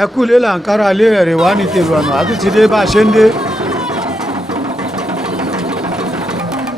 ẹ kú lé làǹkárá lé ẹ̀rẹ̀ wá ní tèrò ọ̀nà àtúntì dé bá a ṣe ń dé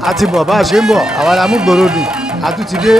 àti bọ̀ bá a ṣe ń bọ̀ àwa la mú gbòòrò dùn àtúntì dé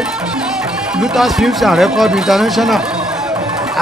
Lutas Films and Record International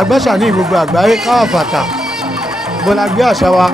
agbẹ́sà ní gbogbo àgbáyé káwàfàtà bọ́lá gbé àṣà wa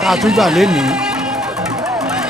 tá a tún gbà lénìí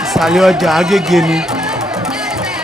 ìsàlẹ̀ ọjà Agege ni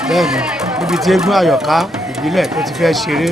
bẹ́ẹ̀ ni níbi tí eégún Àyọ̀ká ìbílẹ̀ tó ti fẹ́ ṣeré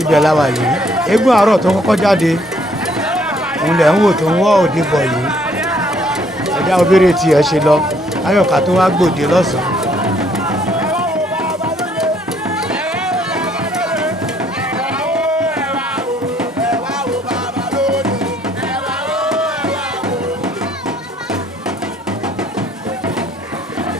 ibẹ̀ la wà yìí eégún àárọ̀ tó kọ́kọ́ jáde òun lẹ̀ ń wò tó ń wọ́ òde bọ̀ yìí ẹ̀dá obìnrin tiẹ̀ ṣe lọ Àyọ̀ká tó wá gbòde lọ́sàn-án.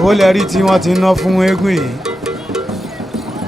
owó lẹ rí tí wọ́n ti ná fún eégún yìí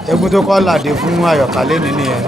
eégún tó kọ́ làdé fún Àyọ̀ká lẹ́ni nìyẹn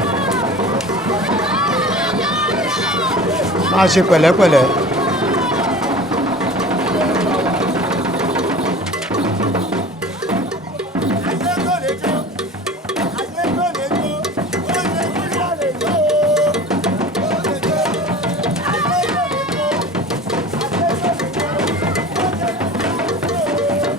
máa ṣe pẹ̀lẹ́pẹ̀lẹ́.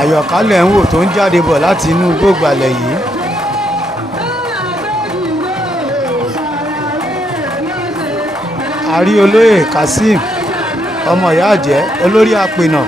Àyọ̀ká lẹ̀ ń wò tó ń jáde bọ̀ láti inú gbògbàlẹ̀ yìí. àrí olóyè Kazeem ọmọ ìyá àjẹ́ olórí apènà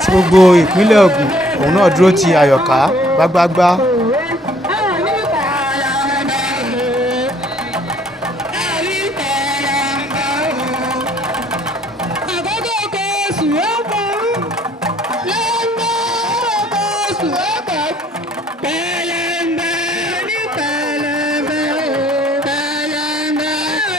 tí gbogbo ìpínlẹ̀ Ògùn òun náà dúró ti Àyọ̀ká gbágbágbá.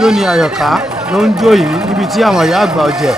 ijó ni Àyọ̀ká ló ń jó yìí níbi tí àwọn ìyá àgbà ọ̀jẹ̀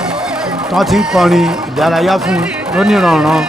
tán ti ń kọrin ìdárayá fún lóníranran.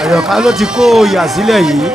Àyọ̀ká ló ti kó ìyà sílẹ̀ yìí.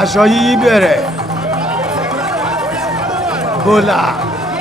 Aṣọ yíyí bẹ̀rẹ̀ bọ́là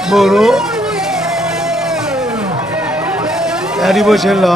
gbòòrò ẹ rí bó ṣe ń lọ.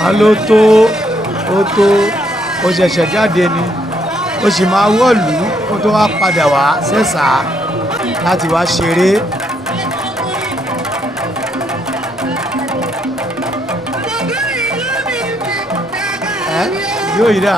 Wọ́n ló tó ó ṣẹ̀ṣẹ̀ jáde ni ó sì máa wọ̀lú kó tó wá padà wá sẹ́sà láti wá ṣeré. Yóò yí dà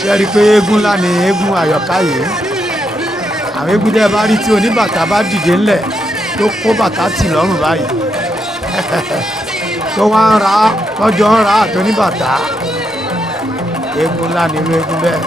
ṣe rí i pé eégún ńlá ni eégún Àyọ̀ká yìí. Àwọn eégún tẹ́ bá rí tí oníbàtà bá dìde ńlẹ̀ tó kó bàtà tì lọ́rùn báyìí tó wá ń ra tọ́jọ́ ń ra àtọ́níbàtà, eégún ńlá ni irú eégún bẹ́ẹ̀.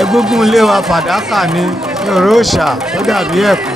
Egungun ilé wa fàdákà ni yòrò òòṣà tó dàbí ẹ̀kú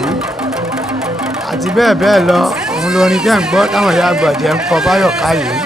àti bẹ́ẹ̀ bẹ́ẹ̀ lọ. Òun lórin tẹ́ ń gbọ́ táwọn ìyá àgbàjẹ́ ń kọ báyọ̀ká yìí.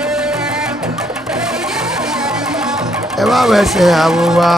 Ẹ wá wẹsẹ̀ àwo wa.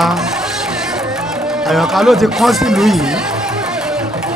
Àyọ̀ká ló ti kán sílùú yìí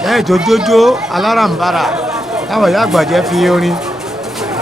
lẹ́yìn tó jójó aláràǹbarà táwọn ìyá àgbàjẹ́ fi orin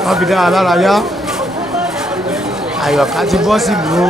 wọ́n fi dá alára yá. Àyọ̀ká ti bọ́ sílùú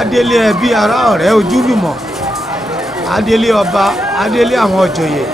adélé ẹbí ará ọ̀rẹ́ ojúlùmọ̀, adélé ọba, adélé àwọn òjòyè,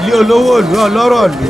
ilé olówó ìlú ọlọ́rọ̀ ìlú,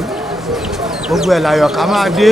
gbogbo ẹ̀ l'Àyọ̀ká máa dé.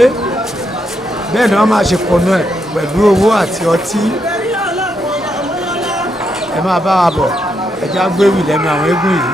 Bẹ́ẹ̀ ni wọ́n máa ṣe kùnú ẹ̀ pẹ̀lú owó àti ọtí. Ẹ máa bá wa bọ̀, ẹja gbéwì lẹ́nu àwọn eégún yìí.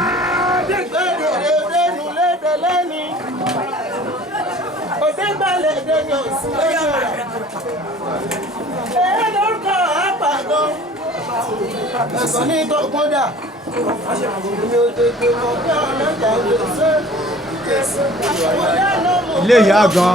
Ilé ìyá gan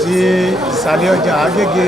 ti ìsàlẹ̀ ọjà Agege,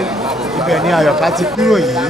ibẹ̀ ni Àyọ̀ká ti kúrò yìí.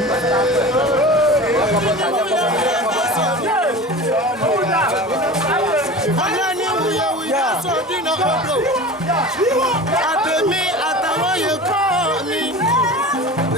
Àtẹ̀mí àtàwọn yòókù mi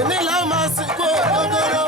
nílẹ̀ máa sìnkú ògógóró.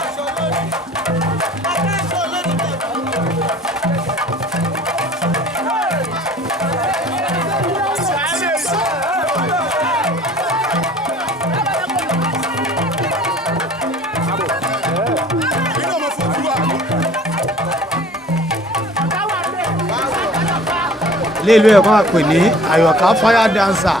Ilé ìlú ẹ̀kọ́ àpè ní Àyọ̀ká fire dancer.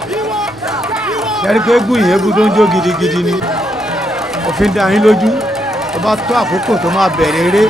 Ṣẹ́rí pé eégún yìí eégún tó ń jó gidigidi ni. Òfin dá yín lójú tó bá tó àkókò tó máa bẹ̀rẹ̀ eré,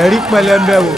ẹ̀rí pẹlẹmbẹ wò.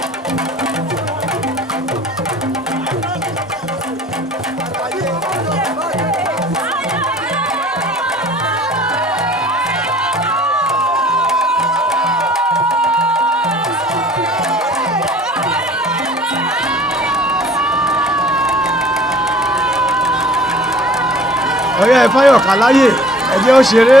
ọ̀yá Fáyọ̀ká láyè ẹ jẹ́ ó ṣeré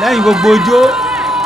lẹ́yìn gbogbo ojó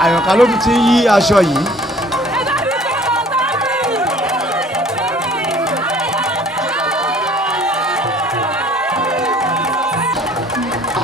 Àyọ̀ká ló ti ń yí aṣọ yìí.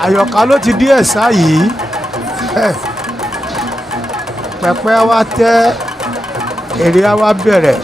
Àyọ̀ká ló ti dí ẹ̀sà yìí pẹpẹ wa tẹ́ èrè wa bẹ̀rẹ̀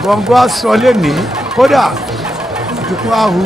gbọ̀ngàn aṣọ lẹ́ni kódà ìdúkú ahu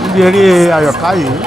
níbi eré Àyọ̀ká yìí.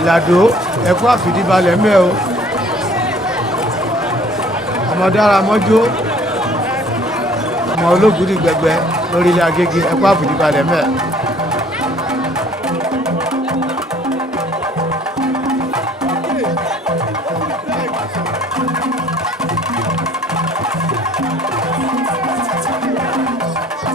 Ìlàdó ẹ̀kọ́ àfìdíbalẹ̀ mẹ́ o ọmọdára mọ́jó ọmọ ológun ní gbẹgbẹ lórílẹ̀ Agége ẹ̀kọ́ àfìdíbalẹ̀ mẹ́.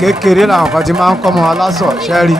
Kékeré làwọn kan ti máa ń kọ́mọ aláṣọ ṣẹ́rí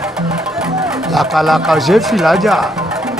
làkàlàkà ò ṣe é fìlájà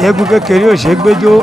eégún kékeré ò ṣe é gbẹ́jọ́.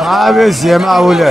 Kábíyèsí ẹ máa wọlé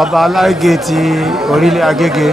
ọba aláìgé ti orílẹ̀ Agége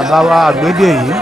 àbáwá àgbédè yìí.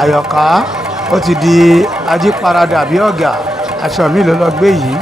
Àyọ̀ká ó ti di ajíparadà bí ọ̀gá aṣọ mi ló lọ gbé yìí.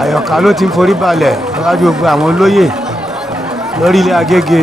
Àyọ̀ká ló ti ń forí balẹ̀ níwájú gbogbo àwọn olóyè lórílẹ̀ Agége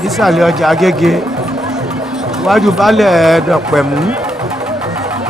nísàlẹ̀ ọjà Agége iwájú baálẹ̀ Dọ̀pẹ̀mú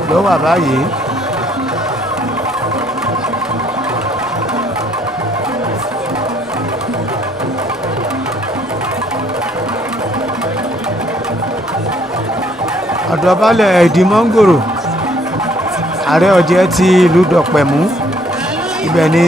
ló wà báyìí. ọ̀dọ̀ baálẹ̀ ìdí mọ́ngòrò ààrẹ ọ̀jẹ̀ ti ìlú Dọ̀pẹ̀mú ibẹ̀ ni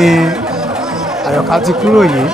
Àyọ̀ká ti kúrò yìí.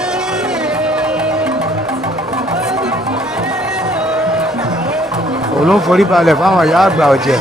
òun ló ń forí balẹ̀ fáwọn ìyá àgbà ọ̀jẹ̀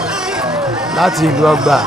láti ìlú Ọgbà.